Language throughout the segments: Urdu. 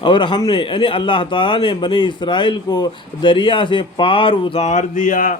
اور ہم نے یعنی اللہ تعالیٰ نے بنی اسرائیل کو دریا سے پار اتار دیا،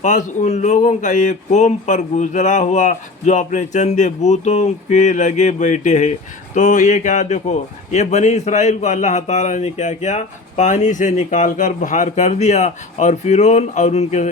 پس ان لوگوں کا ایک قوم پر گزرا ہوا جو اپنے چندے بوتوں کے لگے بیٹھے ہیں۔ تو یہ کیا دیکھو، یہ بنی اسرائیل کو اللہ تعالیٰ نے کیا کیا، پانی سے نکال کر باہر کر دیا اور فرعون اور ان کے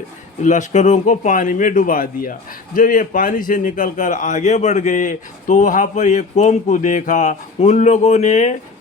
لشکروں کو پانی میں ڈبا دیا۔ جب یہ پانی سے نکل کر آگے بڑھ گئے تو وہاں پر ایک قوم کو دیکھا، ان لوگوں نے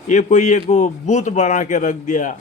ایک بت بنا کے رکھ دیا،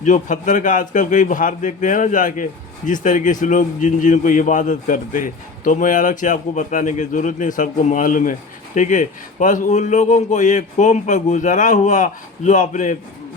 جو پتھر کا آج کل کوئی باہر دیکھتے ہیں نا جا کے، جس طریقے سے لوگ جن کو عبادت کرتے ہیں، تو میں الگ سے آپ کو بتانے کی ضرورت نہیں، سب کو معلوم ہے، ٹھیک ہے۔ بس ان لوگوں کو ایک قوم پر گزرا ہوا جو اپنے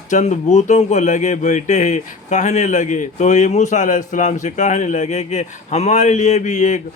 چند بوتوں کو لگے بیٹھے ہیں، کہنے لگے، تو یہ موسیٰ علیہ السلام سے کہنے لگے کہ ہمارے لیے بھی ایک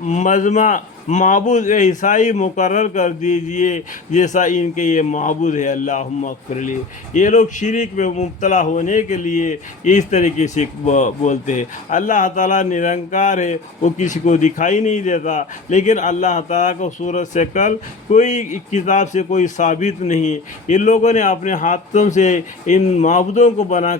مجمع معبود عیسائی مقرر کر دیجئے جیسا ان کے یہ معبود ہے، اللہم اغفر لی۔ یہ لوگ شرک میں مبتلا ہونے کے لیے اس طریقے سے بولتے ہیں۔ اللہ تعالیٰ نرنکار ہے، وہ کسی کو دکھائی نہیں دیتا، لیکن اللہ تعالیٰ کو صورت سے کل کوئی کتاب سے کوئی ثابت نہیں۔ ان لوگوں نے اپنے ہاتھوں سے ان معبودوں کو بنا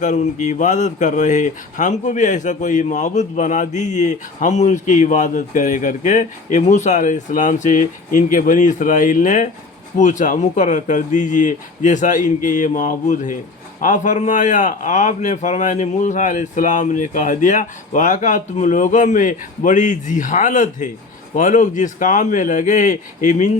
کر ان کی عبادت کر رہے ہیں، ہم کو بھی ایسا کوئی معبود بنا دیجئے، ہم اس کی عبادت کرے کر کے یہ موسیٰ علیہ السلام سے ان کے بنی اسرائیل نے پوچھا، مقرر کر دیجئے جیسا ان کے یہ معبود ہے۔ آپ نے فرمایا، موسیٰ علیہ السلام نے کہہ دیا، واقعہ تم لوگوں میں بڑی جہالت ہے، وہ لوگ جس کام میں لگے ہیں یہ من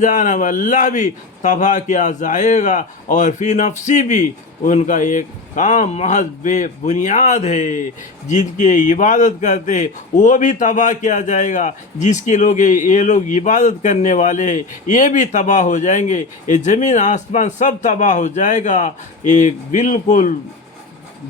جانب اللہ بھی تباہ کیا جائے گا، اور فی نفسی بھی ان کا ایک کام محض بے بنیاد ہے، جن کی عبادت کرتے ہیں وہ بھی تباہ کیا جائے گا، جس کے یہ لوگ عبادت کرنے والے ہیں یہ بھی تباہ ہو جائیں گے، یہ زمین آسمان سب تباہ ہو جائے گا، یہ بالکل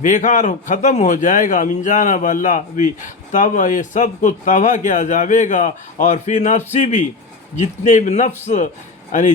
بیکار ختم ہو جائے گا، من جانب اللہ بھی تب یہ سب کو تباہ کیا جائے گا، اور فی نفسی بھی جتنے بھی نفس یعنی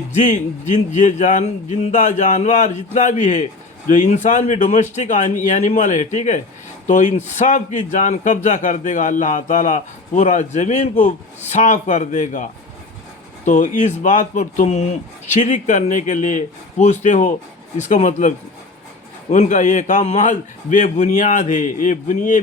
زندہ جانور جتنا بھی ہے، جو انسان بھی ڈومیسٹک اینیمل ہے، ٹھیک ہے، تو ان سب کی جان قبضہ کر دے گا اللہ تعالیٰ، پورا زمین کو صاف کر دے گا۔ تو اس بات پر تم شرک کرنے کے لیے پوچھتے ہو، اس کا مطلب ان کا یہ کام محض بے بنیاد ہے، یہ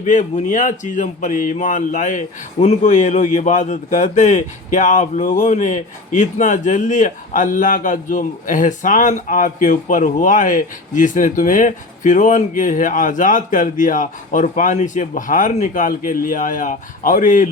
بے بنیاد چیزوں پر یہ ایمان لائے، ان کو یہ لوگ عبادت کرتے ہیں کہ آپ لوگوں نے اتنا جلدی اللہ کا جو احسان آپ کے اوپر ہوا ہے، جس نے تمہیں فرعون کے آزاد کر دیا اور پانی سے باہر نکال کے لے آیا، اور یہ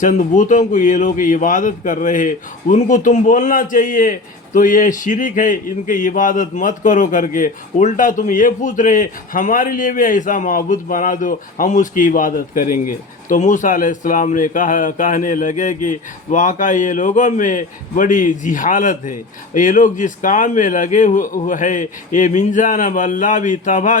چند بتوں کو یہ لوگ عبادت کر رہے ہیں، ان کو تم بولنا چاہیے تو یہ شرک ہے، ان کی عبادت مت کرو کر کے، الٹا تم یہ پوچھ رہے ہمارے لیے بھی ایسا معبود بنا دو، ہم اس کی عبادت کریں گے۔ تو موسیٰ علیہ السلام نے کہنے لگے کہ واقعہ یہ لوگوں میں بڑی جہالت ہے، یہ لوگ جس کام میں لگے ہوئے ہیں یہ من جانب اللہ بھی تباہ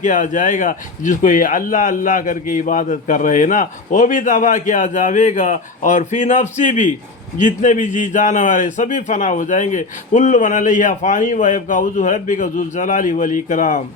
کیا جائے گا، جس کو یہ اللہ اللہ کر کے عبادت کر رہے ہیں نا وہ بھی تباہ کیا جائے گا، اور فی نفسی بھی جتنے بھی جی جانور ہیں سبھی فنا ہو جائیں گے، کل من علیہ فانی ویبقی وجہ ربک ذو الجلال والاکرام۔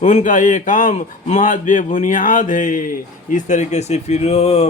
ان کا یہ کام محض بے بنیاد ہے۔ اس طریقے سے پھر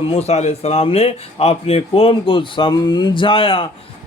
موسیٰ علیہ السلام نے اپنے قوم کو سمجھایا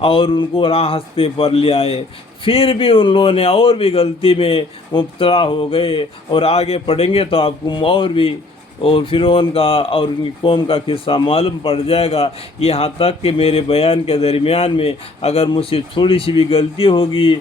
اور ان کو راستے پر لے آئے، پھر بھی ان لوگوں نے اور بھی غلطی میں مبتلا ہو گئے، اور آگے پڑھیں گے تو آپ کو اور بھی اور فرعون کا اور ان کی قوم کا قصہ معلوم پڑ جائے گا۔ یہاں تک کہ میرے بیان کے درمیان میں اگر مجھ سے تھوڑی سی بھی غلطی ہوگی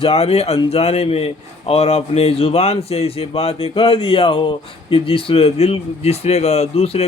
جانے انجانے میں، اور اپنے زبان سے ایسی باتیں کہہ دیا ہو کہ دوسرے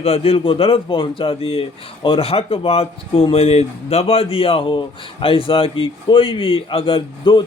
کا دل کو درد پہنچا دیے، اور حق بات کو میں نے دبا دیا ہو، ایسا کہ کوئی بھی اگر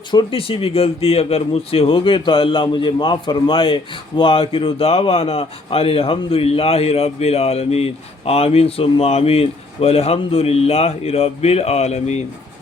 چھوٹی سی بھی غلطی اگر مجھ سے ہو گئے تو اللہ مجھے معاف فرمائے۔ وآخر دعوانا الحمد للہ رب العالمین، آمین ثم آمین، والحمد للہ رب العالمین۔